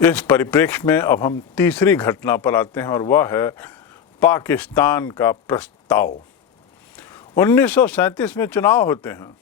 इस परिप्रेक्ष्य में अब हम तीसरी घटना पर आते हैं और वह है पाकिस्तान का प्रस्ताव। 1937 में चुनाव होते हैं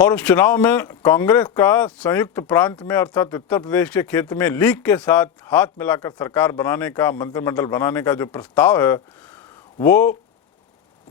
और उस चुनाव में कांग्रेस का संयुक्त प्रांत में अर्थात उत्तर प्रदेश के क्षेत्र में लीग के साथ हाथ मिलाकर सरकार बनाने का, मंत्रिमंडल बनाने का जो प्रस्ताव है वो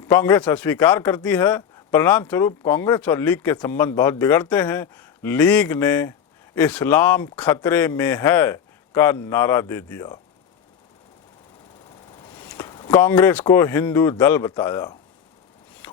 कांग्रेस अस्वीकार करती है। परिणाम स्वरूप कांग्रेस और लीग के संबंध बहुत बिगड़ते हैं। लीग ने इस्लाम खतरे में है का नारा दे दिया, कांग्रेस को हिंदू दल बताया।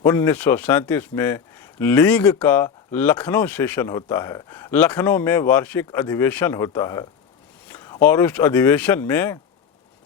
1937 में लीग का लखनऊ सेशन होता है, लखनऊ में वार्षिक अधिवेशन होता है और उस अधिवेशन में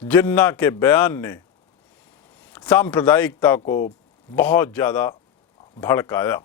जिन्ना के बयान ने सांप्रदायिकता को बहुत ज़्यादा भड़काया।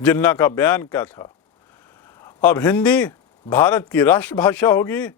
जिन्ना का बयान क्या था? अब हिंदी भारत की राष्ट्रभाषा होगी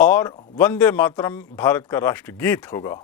और वंदे मातरम भारत का राष्ट्रगीत होगा।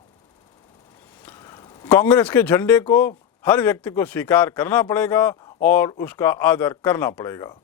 कांग्रेस के झंडे को हर व्यक्ति को स्वीकार करना पड़ेगा और उसका आदर करना पड़ेगा।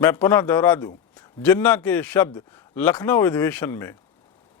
मैं पुनः दोहरा दूं, जिन्ना के शब्द लखनऊ अधिवेशन में,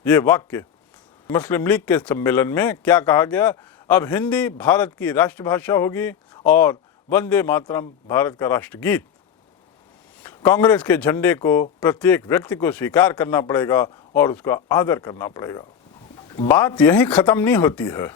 ये वाक्य मुस्लिम लीग के सम्मेलन में क्या कहा गया? अब हिंदी भारत की राष्ट्रभाषा होगी और वंदे मातरम भारत का राष्ट्रगीत। कांग्रेस के झंडे को प्रत्येक व्यक्ति को स्वीकार करना पड़ेगा और उसका आदर करना पड़ेगा। बात यहीं खत्म नहीं होती है।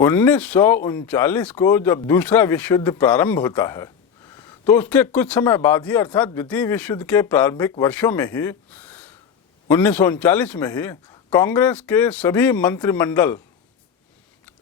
1939 को जब दूसरा विश्व युद्ध प्रारंभ होता है तो उसके कुछ समय बाद ही अर्थात द्वितीय विश्व युद्ध के प्रारंभिक वर्षों में ही 1939 में ही कांग्रेस के सभी मंत्रिमंडल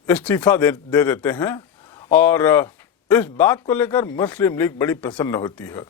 इस्तीफा दे देते हैं और इस बात को लेकर मुस्लिम लीग बड़ी प्रसन्न होती है,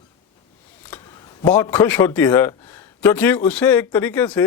बहुत खुश होती है, क्योंकि उसे एक तरीके से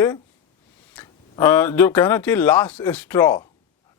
जो कहना चाहिए लास्ट स्ट्रॉ,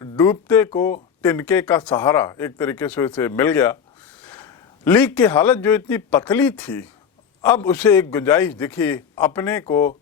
डूबते को तिनके का सहारा एक तरीके से उसे मिल गया। लीग की हालत जो इतनी पतली थी, अब उसे एक गुंजाइश दिखी अपने को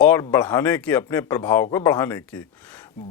और बढ़ाने की, अपने प्रभाव को बढ़ाने की।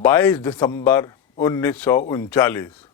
22 दिसंबर 1939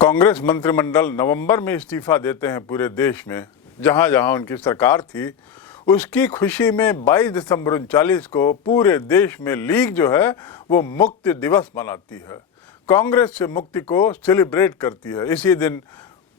कांग्रेस मंत्रिमंडल नवंबर में इस्तीफा देते हैं पूरे देश में, जहां जहां उनकी सरकार थी। उसकी खुशी में 22 दिसंबर 1939 को पूरे देश में लीग जो है वो मुक्ति दिवस मनाती है, कांग्रेस से मुक्ति को सेलिब्रेट करती है। इसी दिन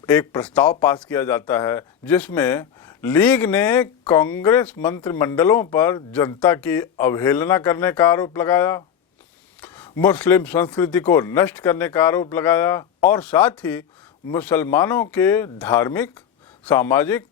एक प्रस्ताव पास किया जाता है जिसमें लीग ने कांग्रेस मंत्रिमंडलों पर जनता की अवहेलना करने का आरोप लगाया, मुस्लिम संस्कृति को नष्ट करने का आरोप लगाया और साथ ही मुसलमानों के धार्मिक, सामाजिक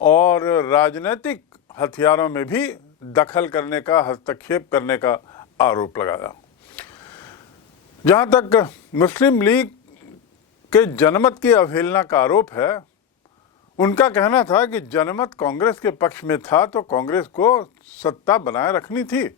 और राजनीतिक हथियारों में भी दखल करने का, हस्तक्षेप करने का आरोप लगाया। जहां तक मुस्लिम लीग के जनमत की अवहेलना का आरोप है, उनका कहना था कि जनमत कांग्रेस के पक्ष में था तो कांग्रेस को सत्ता बनाए रखनी थी।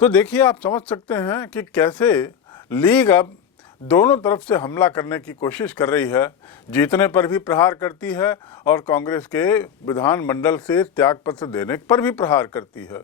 तो देखिए, आप समझ सकते हैं कि कैसे लीग अब दोनों तरफ से हमला करने की कोशिश कर रही है, जीतने पर भी प्रहार करती है और कांग्रेस के विधानमंडल से त्यागपत्र देने पर भी प्रहार करती है।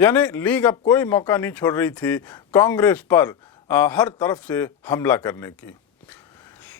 यानी लीग अब कोई मौका नहीं छोड़ रही थी कांग्रेस पर हर तरफ से हमला करने की।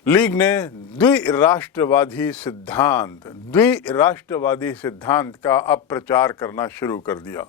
लीग ने द्विराष्ट्रवादी सिद्धांत का अब प्रचार करना शुरू कर दिया,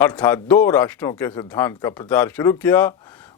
अर्थात 2 राष्ट्रों के सिद्धांत का प्रचार शुरू किया।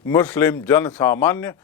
मुस्लिम जन सामान्य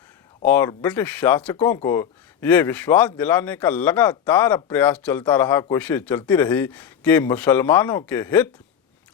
और ब्रिटिश शासकों को ये विश्वास दिलाने का लगातार प्रयास चलता रहा, कोशिश चलती रही कि मुसलमानों के हित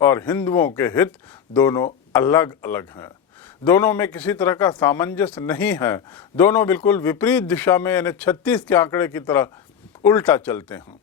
और हिंदुओं के हित दोनों अलग अलग हैं, दोनों में किसी तरह का सामंजस्य नहीं है, दोनों बिल्कुल विपरीत दिशा में, यानी 36 के आंकड़े की तरह उल्टा चलते हैं।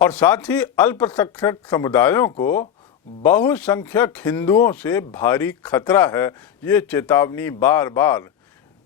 और साथ ही अल्पसंख्यक समुदायों को बहुसंख्यक हिंदुओं से भारी खतरा है, ये चेतावनी बार बार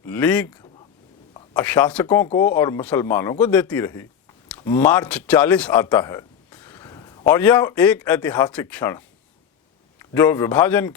लीग शासकों को और मुसलमानों को देती रही। मार्च 40 आता है और यह एक ऐतिहासिक क्षण जो विभाजन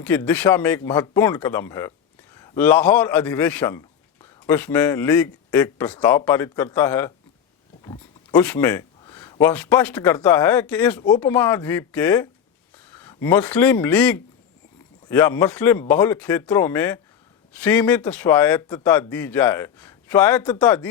की दिशा में एक महत्वपूर्ण कदम है। लाहौर अधिवेशन, उसमें लीग एक प्रस्ताव पारित करता है। उसमें वह स्पष्ट करता है कि इस उपमहाद्वीप के मुस्लिम लीग या मुस्लिम बहुल क्षेत्रों में सीमित स्वायत्तता दी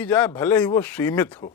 जाए, भले ही वो सीमित हो।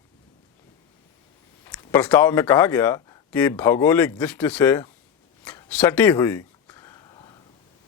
प्रस्ताव में कहा गया कि भौगोलिक दृष्टि से सटी हुई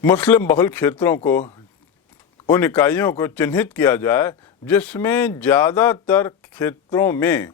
मुस्लिम बहुल क्षेत्रों को, उन इकाइयों को चिन्हित किया जाए जिसमें ज़्यादातर क्षेत्रों में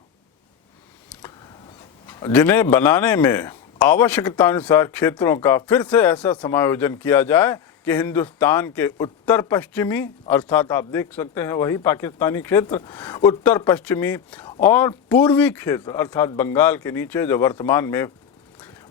जिन्हें बनाने में आवश्यकतानुसार क्षेत्रों का फिर से ऐसा समायोजन किया जाए कि हिंदुस्तान के उत्तर पश्चिमी, अर्थात आप देख सकते हैं वही पाकिस्तानी क्षेत्र, उत्तर पश्चिमी और पूर्वी क्षेत्र अर्थात बंगाल के नीचे जो वर्तमान में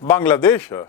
बांग्लादेश है,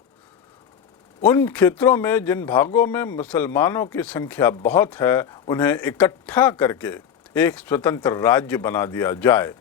उन क्षेत्रों में जिन भागों में मुसलमानों की संख्या बहुत है उन्हें इकट्ठा करके एक स्वतंत्र राज्य बना दिया जाए।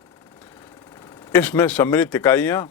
इसमें सम्मिलित इकाइयाँ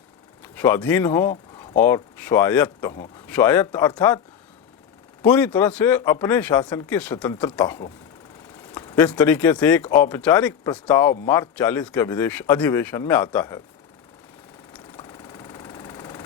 स्वाधीन हों और स्वायत्त हों। स्वायत्त अर्थात पूरी तरह से अपने शासन की स्वतंत्रता हो। इस तरीके से एक औपचारिक प्रस्ताव मार्च 40 के अधिवेशन में आता है।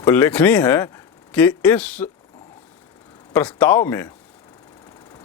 उल्लेखनीय है कि इस प्रस्ताव में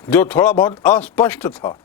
जो थोड़ा बहुत अस्पष्ट था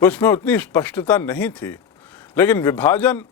उसमें उतनी स्पष्टता नहीं थी, लेकिन विभाजन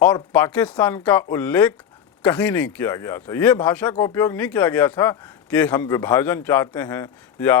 और पाकिस्तान का उल्लेख कहीं नहीं किया गया था। ये भाषा का उपयोग नहीं किया गया था कि हम विभाजन चाहते हैं या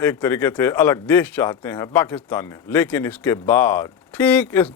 एक तरीके से अलग देश चाहते हैं पाकिस्तान ने। लेकिन इसके बाद, ठीक इस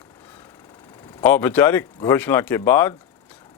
औपचारिक घोषणा के बाद,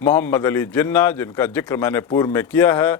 मोहम्मद अली जिन्ना, जिनका जिक्र मैंने पूर्व में किया है,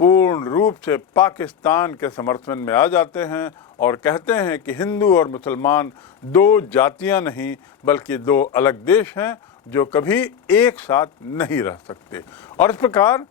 पूर्ण रूप से पाकिस्तान के समर्थन में आ जाते हैं और कहते हैं कि हिंदू और मुसलमान दो जातियां नहीं बल्कि दो अलग देश हैं जो कभी एक साथ नहीं रह सकते। और इस प्रकार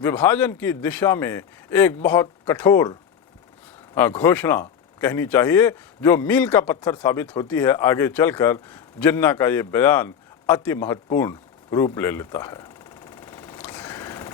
विभाजन की दिशा में एक बहुत कठोर घोषणा कहनी चाहिए जो मील का पत्थर साबित होती है। आगे चलकर जिन्ना का ये बयान अति महत्वपूर्ण रूप ले लेता है।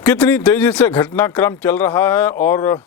कितनी तेजी से घटनाक्रम चल रहा है और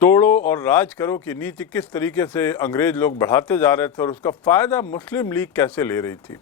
तोड़ो और राज करो की नीति किस तरीके से अंग्रेज लोग बढ़ाते जा रहे थे और उसका फायदा मुस्लिम लीग कैसे ले रही थी।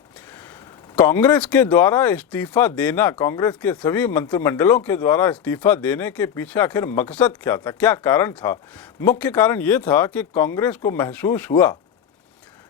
कांग्रेस के द्वारा इस्तीफा देना, कांग्रेस के सभी मंत्रिमंडलों के द्वारा इस्तीफा देने के पीछे आखिर मकसद क्या था, क्या कारण था? मुख्य कारण ये था कि कांग्रेस को महसूस हुआ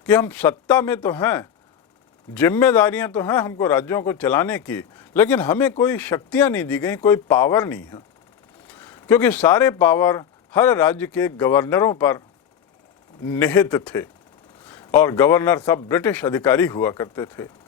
कि हम सत्ता में तो हैं, जिम्मेदारियां तो हैं हमको राज्यों को चलाने की, लेकिन हमें कोई शक्तियां नहीं दी गई, कोई पावर नहीं है, क्योंकि सारे पावर हर राज्य के गवर्नरों पर निहित थे और गवर्नर सब ब्रिटिश अधिकारी हुआ करते थे।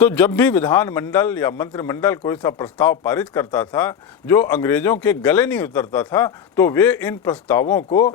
तो जब भी विधानमंडल या मंत्रिमंडल कोई सा प्रस्ताव पारित करता था जो अंग्रेजों के गले नहीं उतरता था, तो वे इन प्रस्तावों को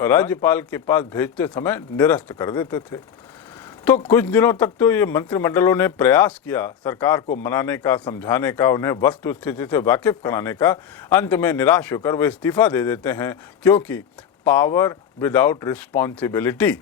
राज्यपाल के पास भेजते समय निरस्त कर देते थे। तो कुछ दिनों तक तो ये मंत्रिमंडलों ने प्रयास किया सरकार को मनाने का, समझाने का, उन्हें वस्तु स्थिति से वाकिफ कराने का। अंत में निराश होकर वे इस्तीफा दे देते हैं, क्योंकि पावर विदाउट रिस्पॉन्सिबिलिटी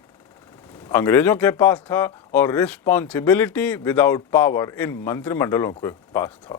अंग्रेजों के पास था और रिस्पॉन्सिबिलिटी विदाउट पावर इन मंत्रिमंडलों के पास था,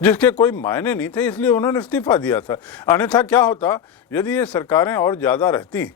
जिसके कोई मायने नहीं थे, इसलिए उन्होंने इस्तीफा दिया था। अन्यथा क्या होता, यदि ये सरकारें और ज़्यादा रहती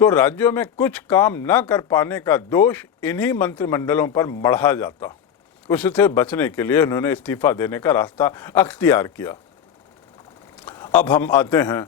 तो राज्यों में कुछ काम न कर पाने का दोष इन्हीं मंत्रिमंडलों पर मढ़ा जाता। उससे बचने के लिए उन्होंने इस्तीफा देने का रास्ता अख्तियार किया। अब हम आते हैं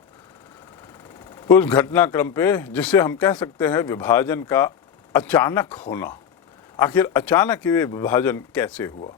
उस घटनाक्रम पे जिसे हम कह सकते हैं विभाजन का अचानक होना। आखिर अचानक ये विभाजन कैसे हुआ?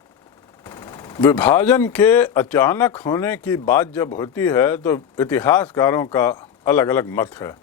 विभाजन के अचानक होने की बात जब होती है तो इतिहासकारों का अलग अलग मत है,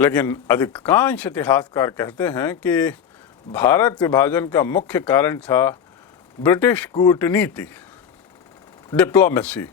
लेकिन अधिकांश इतिहासकार कहते हैं कि भारत विभाजन का मुख्य कारण था ब्रिटिश कूटनीति, डिप्लोमेसी।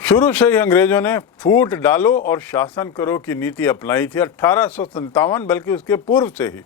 शुरू से ही अंग्रेजों ने फूट डालो और शासन करो की नीति अपनाई थी। 1857 बल्कि उसके पूर्व से ही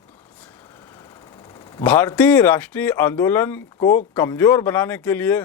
भारतीय राष्ट्रीय आंदोलन को कमजोर बनाने के लिए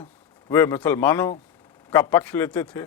वे मुसलमानों का पक्ष लेते थे।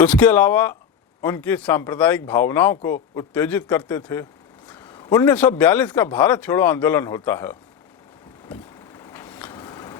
उसके अलावा उनकी सांप्रदायिक भावनाओं को उत्तेजित करते थे। 1942 का भारत छोड़ो आंदोलन होता है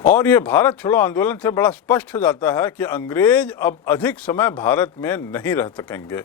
और ये भारत छोड़ो आंदोलन से बड़ा स्पष्ट हो जाता है कि अंग्रेज अब अधिक समय भारत में नहीं रह सकेंगे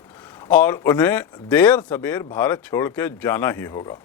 और उन्हें देर सबेर भारत छोड़ के जाना ही होगा।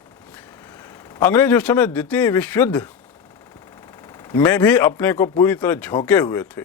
अंग्रेज उस समय द्वितीय विश्व युद्ध में भी अपने को पूरी तरह झोंके हुए थे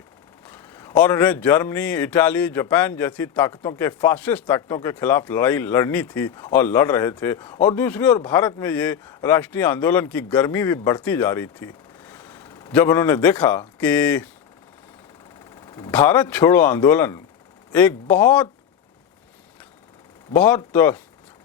और उन्हें जर्मनी, इटाली, जापान जैसी ताकतों के फासिस्ट ताकतों के खिलाफ लड़ाई लड़नी थी और लड़ रहे थे। और दूसरी ओर भारत में ये राष्ट्रीय आंदोलन की गर्मी भी बढ़ती जा रही थी। जब उन्होंने देखा कि भारत छोड़ो आंदोलन एक बहुत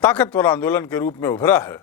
ताकतवर आंदोलन के रूप में उभरा है,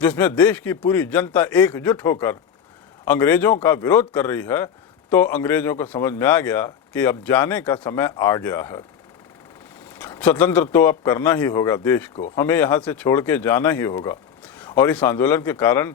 जिसमें देश की पूरी जनता एकजुट होकर अंग्रेजों का विरोध कर रही है, तो अंग्रेजों को समझ में आ गया कि अब जाने का समय आ गया है। स्वतंत्र तो अब करना ही होगा देश को, हमें यहाँ से छोड़ के जाना ही होगा। और इस आंदोलन के कारण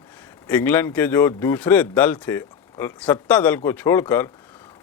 इंग्लैंड के जो दूसरे दल थे, सत्ता दल को छोड़कर,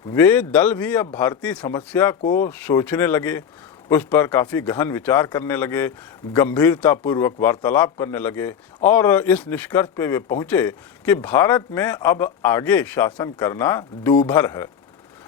वे दल भी अब भारतीय समस्या को सोचने लगे, उस पर काफ़ी गहन विचार करने लगे, गंभीरतापूर्वक वार्तालाप करने लगे और इस निष्कर्ष पे वे पहुँचे कि भारत में अब आगे शासन करना दूभर है,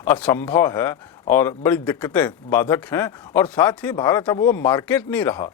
असंभव है और बड़ी दिक्कतें बाधक हैं। और साथ ही भारत अब वो मार्केट नहीं रहा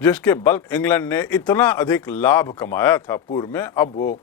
जिसके बल इंग्लैंड ने इतना अधिक लाभ कमाया था पूर्व में, अब वो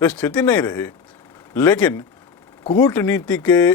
स्थिति नहीं रही। लेकिन कूटनीति के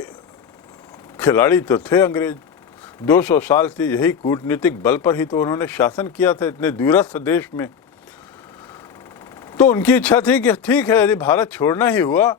खिलाड़ी तो थे अंग्रेज, 200 साल से यही कूटनीतिक बल पर ही तो उन्होंने शासन किया था इतने दूरस्थ देश में। तो उनकी इच्छा थी कि ठीक है, यदि भारत छोड़ना ही हुआ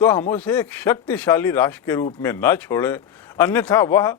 तो हम उसे एक शक्तिशाली राष्ट्र के रूप में न छोड़ें, अन्यथा वह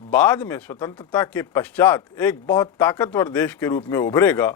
बाद में स्वतंत्रता के पश्चात एक बहुत ताकतवर देश के रूप में उभरेगा।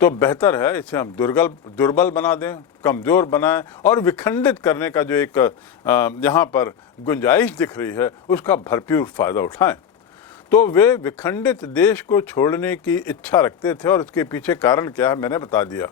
तो बेहतर है इसे हम दुर्बल बना दें, कमज़ोर बनाएं और विखंडित करने का जो एक यहाँ पर गुंजाइश दिख रही है उसका भरपूर फ़ायदा उठाएं। तो वे विखंडित देश को छोड़ने की इच्छा रखते थे और उसके पीछे कारण क्या है मैंने बता दिया।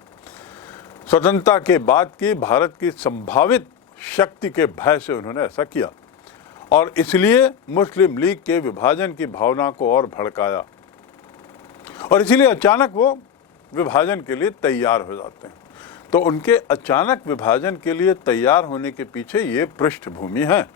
स्वतंत्रता के बाद की भारत की संभावित शक्ति के भय से उन्होंने ऐसा किया और इसलिए मुस्लिम लीग के विभाजन की भावना को और भड़काया और इसीलिए अचानक वो विभाजन के लिए तैयार हो जाते हैं। तो उनके अचानक विभाजन के लिए तैयार होने के पीछे ये पृष्ठभूमि है।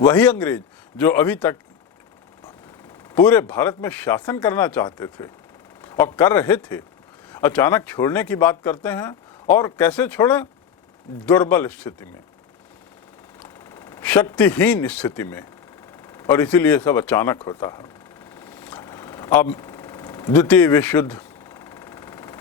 वही अंग्रेज जो अभी तक पूरे भारत में शासन करना चाहते थे और कर रहे थे, अचानक छोड़ने की बात करते हैं। और कैसे छोड़ें? दुर्बल स्थिति में, शक्तिहीन स्थिति में, और इसीलिए सब अचानक होता है। अब द्वितीय विश्व युद्ध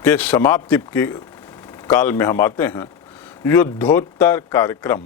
के समाप्ति के काल में हम आते हैं। युद्धोत्तर कार्यक्रम।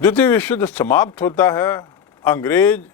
द्वितीय विश्व युद्ध समाप्त होता है। अंग्रेज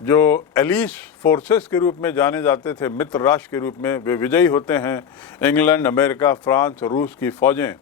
जो एलिस फोर्सेस के रूप में जाने जाते थे, मित्र राष्ट्र के रूप में, वे विजयी होते हैं। इंग्लैंड, अमेरिका, फ्रांस, रूस की फौजें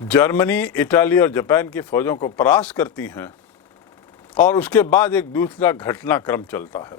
जर्मनी, इटाली और जापान की फौजों को परास्त करती हैं और उसके बाद एक दूसरा घटनाक्रम चलता है।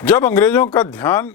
जब अंग्रेजों का ध्यान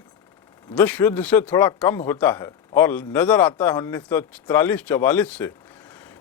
विश्व युद्ध से थोड़ा कम होता है और नज़र आता है 1943-44 से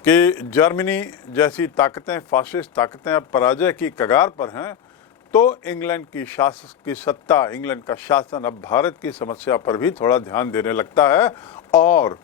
कि जर्मनी जैसी ताकतें, फासिस्ट ताकतें अब पराजय की कगार पर हैं, तो इंग्लैंड की सत्ता, इंग्लैंड का शासन अब भारत की समस्या पर भी थोड़ा ध्यान देने लगता है और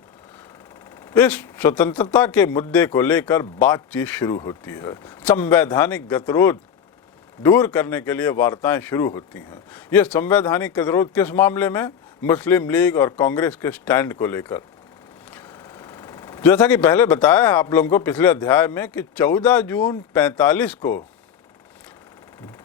इस स्वतंत्रता के मुद्दे को लेकर बातचीत शुरू होती है। संवैधानिक गतिरोध दूर करने के लिए वार्ताएं शुरू होती हैं। ये संवैधानिक गतिरोध किस मामले में? मुस्लिम लीग और कांग्रेस के स्टैंड को लेकर। जैसा कि पहले बताया है आप लोगों को पिछले अध्याय में कि 14 जून 45 को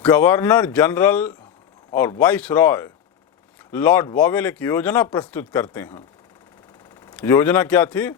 गवर्नर जनरल और वाइस रॉय लॉर्ड वॉवेल एक योजना प्रस्तुत करते हैं। योजना क्या थी?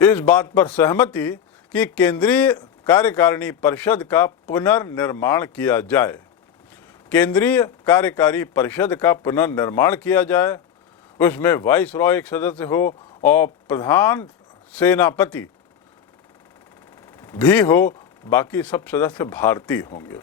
इस बात पर सहमति कि केंद्रीय कार्यकारिणी परिषद का पुनर्निर्माण किया जाए। केंद्रीय कार्यकारी परिषद का पुनर्निर्माण किया जाए, उसमें वाइस रॉय एक सदस्य हो और प्रधान सेनापति भी हो, बाकी सब सदस्य भारतीय होंगे।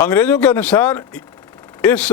अंग्रेजों के अनुसार इस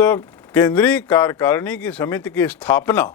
केंद्रीय कार्यकारिणी की समिति की स्थापना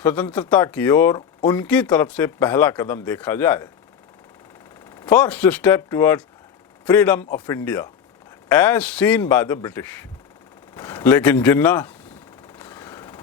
स्वतंत्रता की ओर उनकी तरफ से पहला कदम देखा जाए। First step towards freedom of India as seen by the British. लेकिन जिन्ना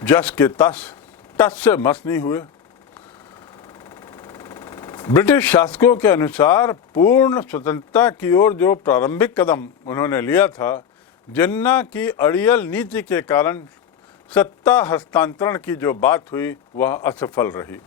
जस के तस से मस नहीं हुए। ब्रिटिश शासकों के अनुसार पूर्ण स्वतंत्रता की ओर जो प्रारंभिक कदम उन्होंने लिया था, जिन्ना की अड़ियल नीति के कारण सत्ता हस्तांतरण की जो बात हुई वह असफल रही।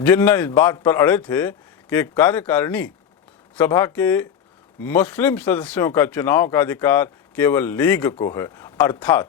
जिन्ना इस बात पर अड़े थे कि कार्यकारिणी सभा के मुस्लिम सदस्यों का चुनाव का अधिकार केवल लीग को है, अर्थात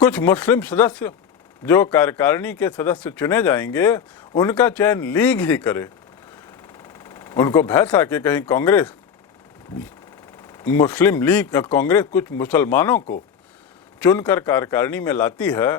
कुछ मुस्लिम सदस्य जो कार्यकारिणी के सदस्य चुने जाएंगे उनका चयन लीग ही करे। उनको भय था कि कहीं कांग्रेस मुस्लिम लीग कांग्रेस कुछ मुसलमानों को चुनकर कार्यकारिणी में लाती है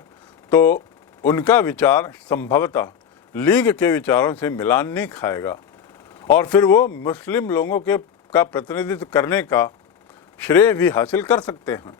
तो उनका विचार संभवतः लीग के विचारों से मिलान नहीं खाएगा और फिर वो मुस्लिम लोगों का प्रतिनिधित्व करने का श्रेय भी हासिल कर सकते हैं।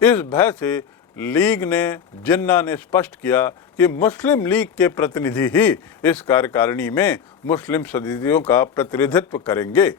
इस भय से लीग ने जिन्ना ने स्पष्ट किया कि मुस्लिम लीग के प्रतिनिधि ही इस कार्यकारिणी में मुस्लिम सदस्यों का प्रतिनिधित्व करेंगे।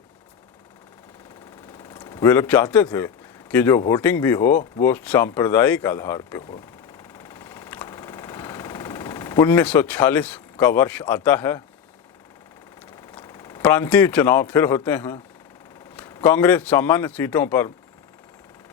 वे लोग चाहते थे कि जो वोटिंग भी हो वो सांप्रदायिक आधार पे हो। 1946 का वर्ष आता है, प्रांतीय चुनाव फिर होते हैं। कांग्रेस सामान्य सीटों पर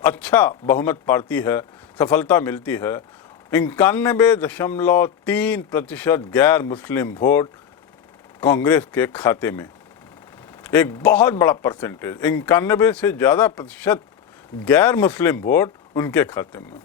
अच्छा बहुमत पाती है, सफलता मिलती है। 91.3% गैर मुस्लिम वोट कांग्रेस के खाते में, एक बहुत बड़ा परसेंटेज, 91 से ज़्यादा प्रतिशत गैर मुस्लिम वोट उनके खाते में।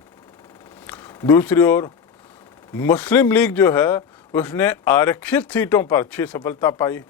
दूसरी ओर मुस्लिम लीग जो है उसने आरक्षित सीटों पर अच्छी सफलता पाई।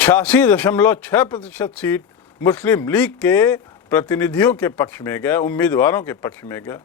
86.6% सीट मुस्लिम लीग के प्रतिनिधियों के पक्ष में गए, उम्मीदवारों के पक्ष में गए।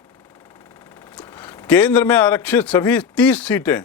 केंद्र में आरक्षित सभी 30 सीटें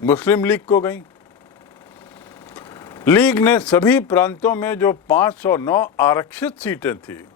मुस्लिम लीग को गईं। लीग ने सभी प्रांतों में जो 509 आरक्षित सीटें थी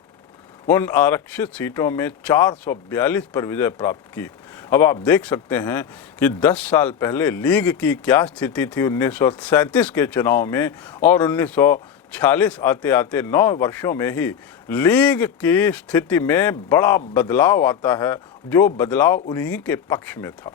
उन आरक्षित सीटों में 442 पर विजय प्राप्त की। अब आप देख सकते हैं कि 10 साल पहले लीग की क्या स्थिति थी 1937 के चुनाव में, और 1946 आते आते 9 वर्षों में ही लीग की स्थिति में बड़ा बदलाव आता है, जो बदलाव उन्हीं के पक्ष में था।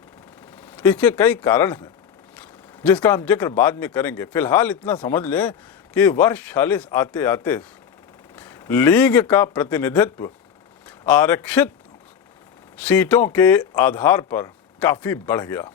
इसके कई कारण हैं जिसका हम जिक्र बाद में करेंगे। फिलहाल इतना समझ लें कि वर्ष 46 आते आते लीग का प्रतिनिधित्व आरक्षित सीटों के आधार पर काफ़ी बढ़ गया।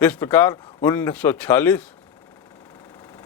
इस प्रकार 1946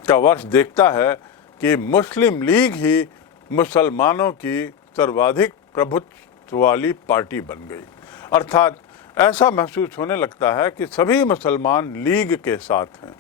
का वर्ष देखता है कि मुस्लिम लीग ही मुसलमानों की सर्वाधिक प्रभुत्व वाली पार्टी बन गई। अर्थात ऐसा महसूस होने लगता है कि सभी मुसलमान लीग के साथ हैं।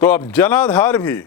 तो अब जनाधार भी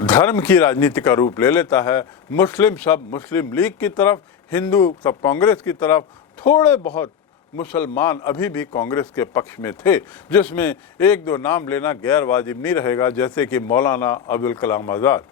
धर्म की राजनीति का रूप ले लेता है। मुस्लिम सब मुस्लिम लीग की तरफ, हिंदू सब कांग्रेस की तरफ। थोड़े बहुत मुसलमान अभी भी कांग्रेस के पक्ष में थे, जिसमें एक दो नाम लेना गैर वाजिब नहीं रहेगा, जैसे कि मौलाना अब्दुल कलाम आज़ाद,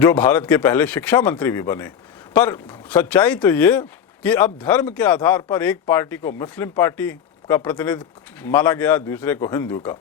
जो भारत के पहले शिक्षा मंत्री भी बने। पर सच्चाई तो ये कि अब धर्म के आधार पर एक पार्टी को मुस्लिम पार्टी का प्रतिनिधित्व माना गया, दूसरे को हिंदू का।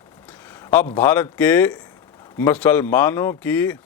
अब भारत के मुसलमानों की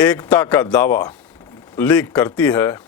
एकता का दावा लीग करती है।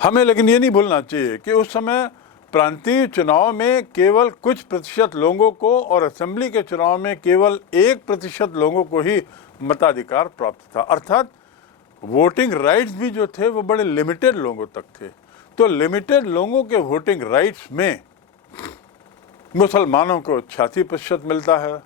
हमें लेकिन ये नहीं भूलना चाहिए कि उस समय प्रांतीय चुनाव में केवल कुछ प्रतिशत लोगों को और असेंबली के चुनाव में केवल 1% लोगों को ही मताधिकार प्राप्त था। अर्थात वोटिंग राइट्स भी जो थे वो बड़े लिमिटेड लोगों तक थे। तो लिमिटेड लोगों के वोटिंग राइट्स में मुसलमानों को 86% मिलता है,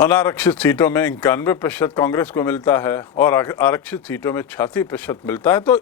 अनारक्षित सीटों में 91% कांग्रेस को मिलता है और आरक्षित सीटों में 86% मिलता है। तो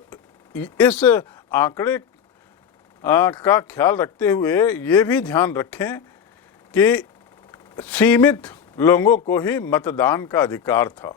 इस आंकड़े का ख्याल रखते हुए ये भी ध्यान रखें कि सीमित लोगों को ही मतदान का अधिकार था।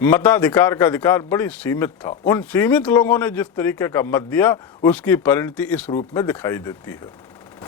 मताधिकार का अधिकार बड़ी सीमित था। उन सीमित लोगों ने जिस तरीके का मत दिया उसकी परिणति इस रूप में दिखाई देती है।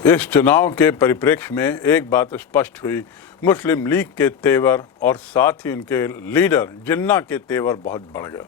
इस चुनाव के परिप्रेक्ष्य में एक बात स्पष्ट हुई, मुस्लिम लीग के तेवर और साथ ही उनके लीडर जिन्ना के तेवर बहुत बढ़ गया।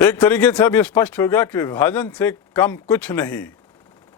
एक तरीके से अब ये स्पष्ट हो गया कि विभाजन से कम कुछ नहीं,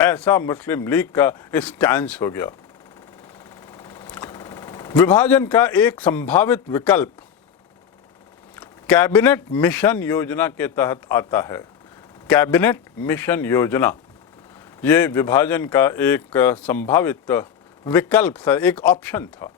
ऐसा मुस्लिम लीग का स्टैंस हो गया। विभाजन का एक संभावित विकल्प कैबिनेट मिशन योजना के तहत आता है। कैबिनेट मिशन योजना ये विभाजन का एक संभावित विकल्प था, एक ऑप्शन था।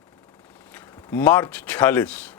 मार्च 46,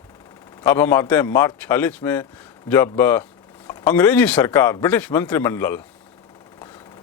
अब हम आते हैं मार्च 46 में, जब अंग्रेजी सरकार, ब्रिटिश मंत्रिमंडल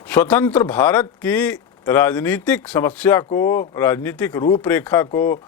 स्वतंत्र भारत की राजनीतिक समस्या को, राजनीतिक रूपरेखा को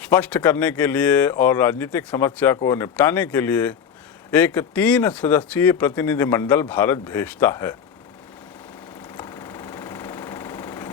स्पष्ट करने के लिए और राजनीतिक समस्या को निपटाने के लिए एक 3 सदस्यीय प्रतिनिधिमंडल भारत भेजता है।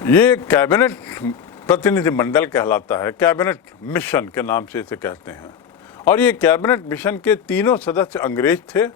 ये कैबिनेट प्रतिनिधिमंडल कहलाता है, कैबिनेट मिशन के नाम से इसे कहते हैं। और ये कैबिनेट मिशन के तीनों सदस्य अंग्रेज थे।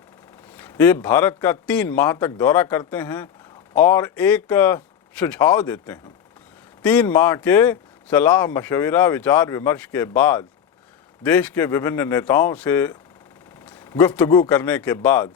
ये भारत का 3 माह तक दौरा करते हैं और एक सुझाव देते हैं। 3 माह के सलाह मशविरा विचार विमर्श के बाद, देश के विभिन्न नेताओं से गुफ्तगू करने के बाद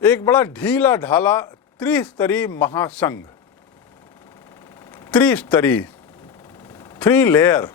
एक बड़ा ढीला ढाला त्रिस्तरीय महासंघ, त्रिस्तरीय 3 लेयर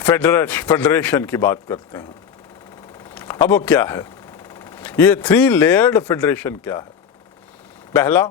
फेडरेशन की बात करते हैं। अब वो क्या है? ये 3 लेयर्ड फेडरेशन क्या है? पहला,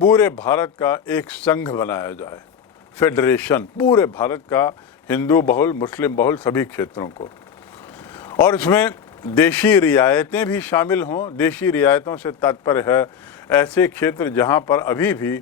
पूरे भारत का एक संघ बनाया जाए, फेडरेशन, पूरे भारत का, हिंदू बहुल, मुस्लिम बहुल सभी क्षेत्रों को, और इसमें देशी रियायतें भी शामिल हों। देशी रियायतों से तात्पर्य है ऐसे क्षेत्र जहां पर अभी भी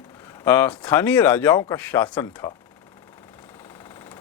स्थानीय राजाओं का शासन था,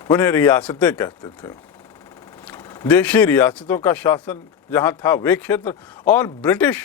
उन्हें रियासतें कहते थे। देशी रियासतों का शासन जहां था वे क्षेत्र, और ब्रिटिश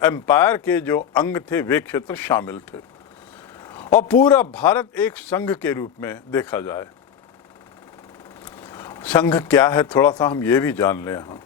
एम्पायर के जो अंग थे वे क्षेत्र शामिल थे, और पूरा भारत एक संघ के रूप में देखा जाए। संघ क्या है, थोड़ा सा हम ये भी जान लें यहाँ।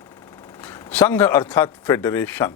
संघ अर्थात फेडरेशन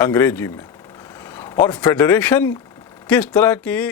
अंग्रेजी में, और फेडरेशन किस तरह की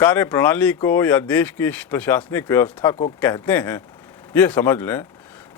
कार्य प्रणाली को या देश की प्रशासनिक व्यवस्था को कहते हैं ये समझ लें।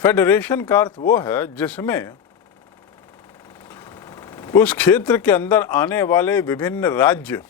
फेडरेशन का अर्थ वो है जिसमें उस क्षेत्र के अंदर आने वाले विभिन्न राज्य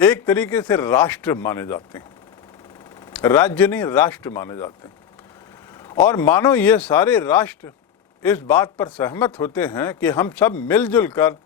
एक तरीके से राष्ट्र माने जाते हैं, राज्य नहीं राष्ट्र माने जाते हैं। और मानो ये सारे राष्ट्र इस बात पर सहमत होते हैं कि हम सब मिलजुल कर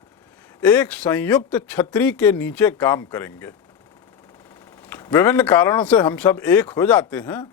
एक संयुक्त छतरी के नीचे काम करेंगे। विभिन्न कारणों से हम सब एक हो जाते हैं,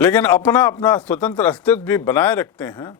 लेकिन अपना अपना स्वतंत्र अस्तित्व भी बनाए रखते हैं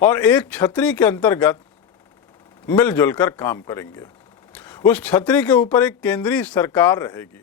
और एक छतरी के अंतर्गत मिलजुल कर काम करेंगे। उस छतरी के ऊपर एक केंद्रीय सरकार रहेगी,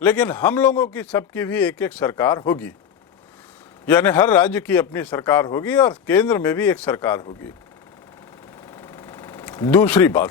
लेकिन हम लोगों की सबकी भी एक एक सरकार होगी, यानी हर राज्य की अपनी सरकार होगी और केंद्र में भी एक सरकार होगी। दूसरी बात,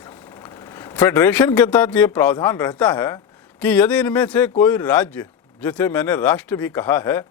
फेडरेशन के तहत ये प्रावधान रहता है कि यदि इनमें से कोई राज्य, जिसे मैंने राष्ट्र भी कहा है,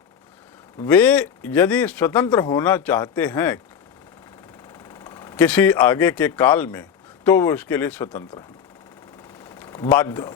वे यदि स्वतंत्र होना चाहते हैं किसी आगे के काल में, तो वो उसके लिए स्वतंत्र हैं,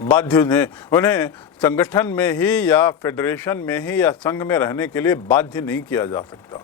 बाध्य उन्हें संगठन में ही या फेडरेशन में ही या संघ में रहने के लिए बाध्य नहीं किया जा सकता।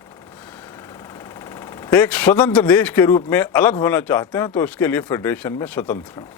एक स्वतंत्र देश के रूप में अलग होना चाहते हैं तो उसके लिए फेडरेशन में स्वतंत्र हैं।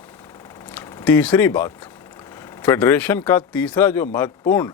तीसरी बात, फेडरेशन का तीसरा जो महत्वपूर्ण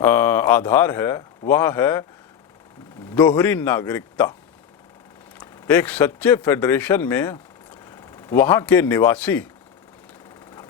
आधार है वह है दोहरी नागरिकता। एक सच्चे फेडरेशन में वहाँ के निवासी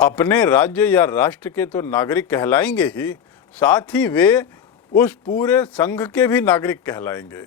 अपने राज्य या राष्ट्र के तो नागरिक कहलाएंगे ही, साथ ही वे उस पूरे संघ के भी नागरिक कहलाएंगे।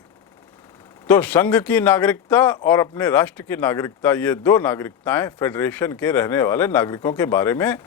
तो संघ की नागरिकता और अपने राष्ट्र की नागरिकता, ये 2 नागरिकताएं फेडरेशन के रहने वाले नागरिकों के बारे में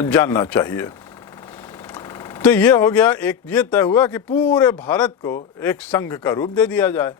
जानना चाहिए। तो ये हो गया, एक ये तय हुआ कि पूरे भारत को एक संघ का रूप दे दिया जाए।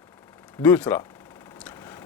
दूसरा,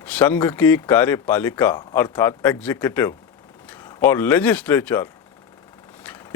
संघ की कार्यपालिका अर्थात एग्जीक्यूटिव और लेजिस्लेचर,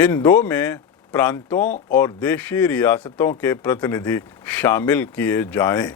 इन 2 में प्रांतों और देशी रियासतों के प्रतिनिधि शामिल किए जाएं।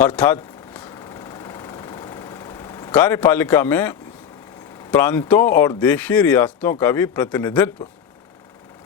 अर्थात कार्यपालिका में प्रांतों और देशी रियासतों का भी प्रतिनिधित्व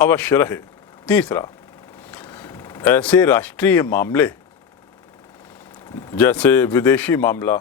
अवश्य रहे। तीसरा, ऐसे राष्ट्रीय मामले जैसे विदेशी मामला,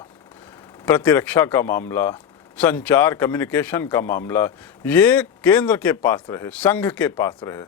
प्रतिरक्षा का मामला, संचार कम्युनिकेशन का मामला, ये केंद्र के पास रहे, संघ के पास रहे,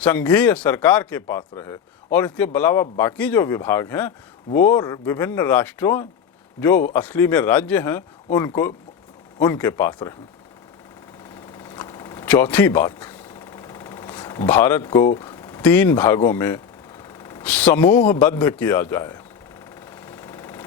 संघीय सरकार के पास रहे, और इसके अलावा बाकी जो विभाग हैं वो विभिन्न राष्ट्रों जो असली में राज्य हैं उनके पास रहे। चौथी बात, भारत को 3 भागों में समूहबद्ध किया जाए।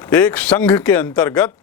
एक संघ के अंतर्गत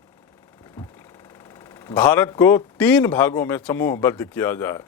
भारत को 3 भागों में समूहबद्ध किया जाए।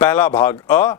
पहला भाग अ,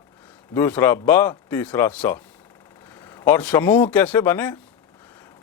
दूसरा ब, तीसरा स। और समूह कैसे बने?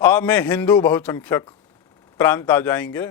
अ में हिंदू बहुसंख्यक प्रांत आ जाएंगे,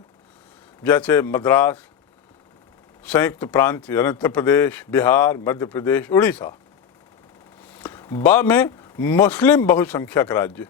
जैसे मद्रास, संयुक्त प्रांत यानी उत्तर प्रदेश, बिहार, मध्य प्रदेश, उड़ीसा। ब में मुस्लिम बहुसंख्यक राज्य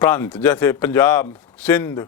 प्रांत, जैसे पंजाब, सिंध,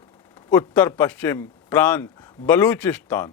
उत्तर पश्चिम प्रांत, बलूचिस्तान।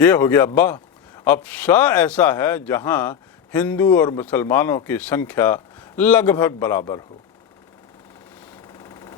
ये हो गया ब। अब स ऐसा है जहां हिंदू और मुसलमानों की संख्या लगभग बराबर हो,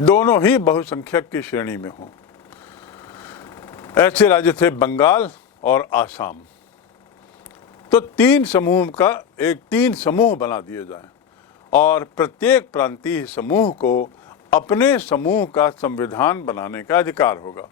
दोनों ही बहुसंख्यक की श्रेणी में हो। ऐसे राज्य थे बंगाल और आसाम। तो 3 समूह बना दिए जाएं और प्रत्येक प्रांतीय समूह को अपने समूह का संविधान बनाने का अधिकार होगा।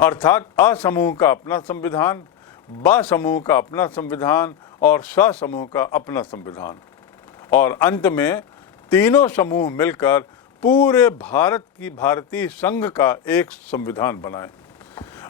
अर्थात अ समूह का अपना संविधान, ब समूह का अपना संविधान और स समूह का अपना संविधान, और अंत में तीनों समूह मिलकर पूरे भारत की भारतीय संघ का एक संविधान बनाएं।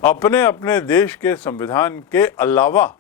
अपने अपने देश के संविधान के अलावा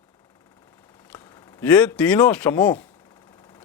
ये तीनों समूह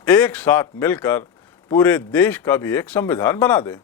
एक साथ मिलकर पूरे देश का भी एक संविधान बना दें।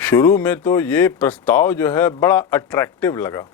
शुरू में तो ये प्रस्ताव जो है बड़ा अट्रैक्टिव लगा,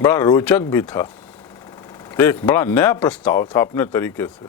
बड़ा रोचक भी था, एक बड़ा नया प्रस्ताव था अपने तरीके से।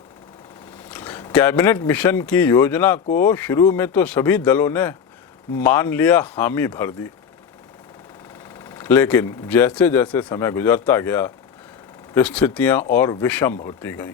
कैबिनेट मिशन की योजना को शुरू में तो सभी दलों ने मान लिया, हामी भर दी, लेकिन जैसे जैसे समय गुजरता गया स्थितियां और विषम होती गईं।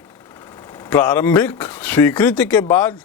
प्रारंभिक स्वीकृति के बाद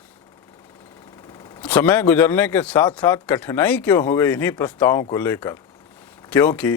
समय गुजरने के साथ साथ कठिनाई क्यों हो गई इन्हीं प्रस्तावों को लेकर? क्योंकि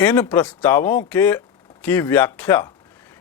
इन प्रस्तावों की व्याख्या,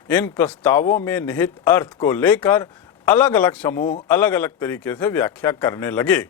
इन प्रस्तावों में निहित अर्थ को लेकर अलग अलग समूह अलग अलग तरीके से व्याख्या करने लगे।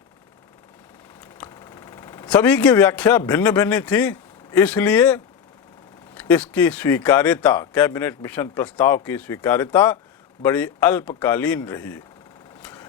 सभी की व्याख्या भिन्न भिन्न थी, इसलिए इसकी स्वीकार्यता, कैबिनेट मिशन प्रस्ताव की स्वीकार्यता बड़ी अल्पकालीन रही।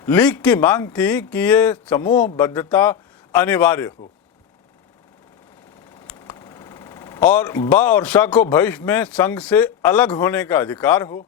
लीग की मांग थी कि ये समूहबद्धता अनिवार्य हो और ब और स को भविष्य में संघ से अलग होने का अधिकार हो।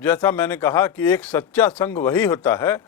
जैसा मैंने कहा कि एक सच्चा संघ वही होता है,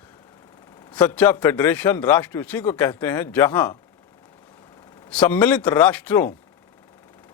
सच्चा फेडरेशन राष्ट्र उसी को कहते हैं जहां सम्मिलित राष्ट्रों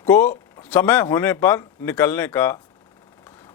को समय होने पर निकलने का,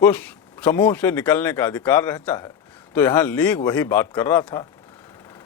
उस समूह से निकलने का अधिकार रहता है। तो यहाँ लीग वही बात कर रहा था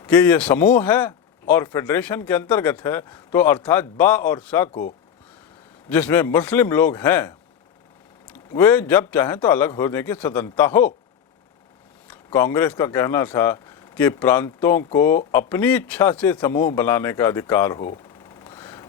कि ये समूह है और फेडरेशन के अंतर्गत है, तो अर्थात ब और स को, जिसमें मुस्लिम लोग हैं, वे जब चाहें तो अलग होने की स्वतंत्रता हो। कांग्रेस का कहना था कि प्रांतों को अपनी इच्छा से समूह बनाने का अधिकार हो,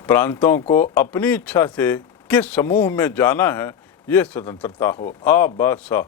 प्रांतों को अपनी इच्छा से किस समूह में जाना है ये स्वतंत्रता हो। अ ब स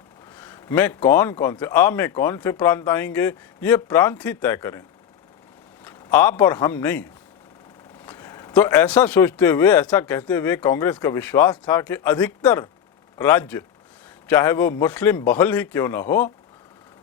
में कौन से, आ में कौन से प्रांत आएंगे ये प्रांत ही तय करें, आप और हम नहीं। तो ऐसा सोचते हुए, ऐसा कहते हुए कांग्रेस का विश्वास था कि अधिकतर राज्य, चाहे वो मुस्लिम बहुल ही क्यों न हो,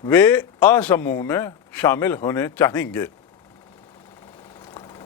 वे अ समूह में शामिल होने चाहेंगे।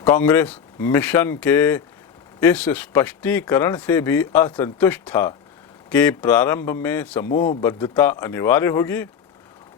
कांग्रेस मिशन के इस स्पष्टीकरण से भी असंतुष्ट था कि प्रारंभ में समूहबद्धता अनिवार्य होगी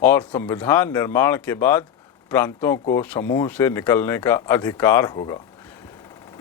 और संविधान निर्माण के बाद प्रांतों को समूह से निकलने का अधिकार होगा।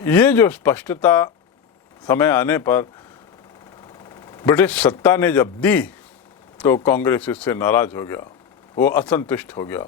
ये जो स्पष्टता समय आने पर ब्रिटिश सत्ता ने जब दी तो कांग्रेस इससे नाराज हो गया, वो असंतुष्ट हो गया।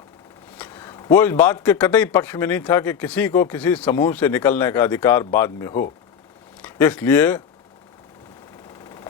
वो इस बात के कतई पक्ष में नहीं था कि किसी को किसी समूह से निकलने का अधिकार बाद में हो। इसलिए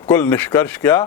कुल निष्कर्ष क्या,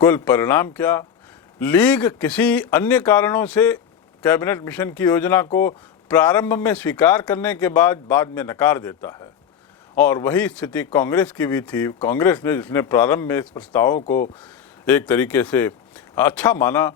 कुल परिणाम क्या? लीग किसी अन्य कारणों से कैबिनेट मिशन की योजना को प्रारंभ में स्वीकार करने के बाद में नकार देता है, और वही स्थिति कांग्रेस की भी थी। कांग्रेस ने, जिसने प्रारंभ में इस प्रस्तावों को एक तरीके से अच्छा माना,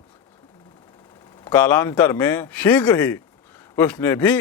कालांतर में शीघ्र ही उसने भी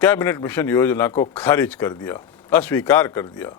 कैबिनेट मिशन योजना को खारिज कर दिया, अस्वीकार कर दिया।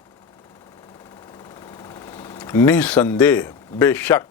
निसंदेह, बेशक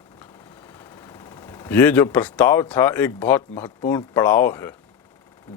ये जो प्रस्ताव था एक बहुत महत्वपूर्ण पड़ाव है,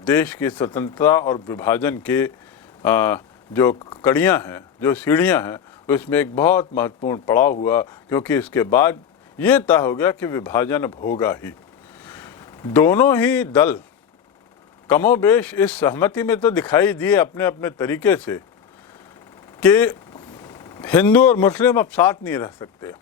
देश की स्वतंत्रता और विभाजन के जो कड़ियाँ हैं, जो सीढ़ियाँ हैं, उसमें एक बहुत महत्वपूर्ण पड़ाव हुआ, क्योंकि इसके बाद ये तय हो गया कि विभाजन अब होगा ही। दोनों ही दल कमोबेश इस सहमति में तो दिखाई दिए अपने अपने तरीके से कि हिंदू और मुस्लिम अब साथ नहीं रह सकते।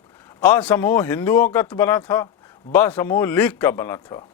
अ समूह हिंदुओं का बना था, ब समूह लीग का बना था,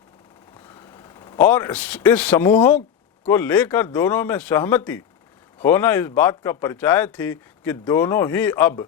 और इस समूहों को लेकर दोनों में सहमति होना इस बात का परिचायक थी कि दोनों ही अब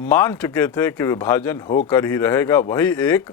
मान चुके थे कि विभाजन होकर ही रहेगा, वही एक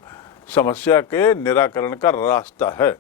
समस्या के निराकरण का रास्ता है।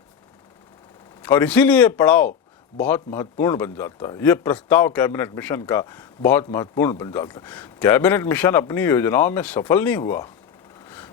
और इसीलिए पड़ाव बहुत महत्वपूर्ण बन जाता है। ये प्रस्ताव कैबिनेट मिशन का बहुत महत्वपूर्ण बन जाता है। कैबिनेट मिशन अपनी योजनाओं में सफल नहीं हुआ,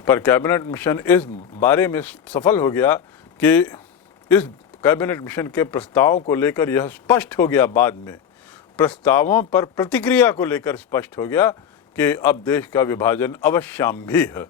पर कैबिनेट मिशन इस बारे में सफल हो गया कि इस कैबिनेट मिशन के प्रस्तावों को लेकर यह स्पष्ट हो गया, बाद में प्रस्तावों पर प्रतिक्रिया को लेकर स्पष्ट हो गया कि अब देश का विभाजन अवश्यंभी है।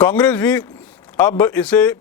कांग्रेस भी अब इसे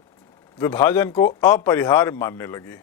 विभाजन को अपरिहार्य मानने लगी।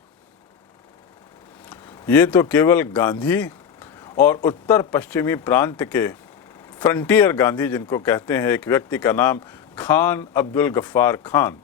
ये तो केवल गांधी और उत्तर पश्चिमी प्रांत के फ्रंटियर गांधी, जिनको कहते हैं, एक व्यक्ति का नाम खान अब्दुल गफ्फार खान,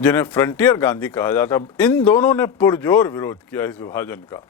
जिन्हें फ्रंटियर गांधी कहा जाता, इन दोनों ने पुरजोर विरोध किया इस विभाजन का,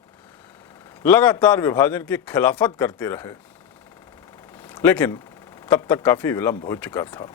लगातार विभाजन की खिलाफत करते रहे, लेकिन तब तक काफी विलंब हो चुका था।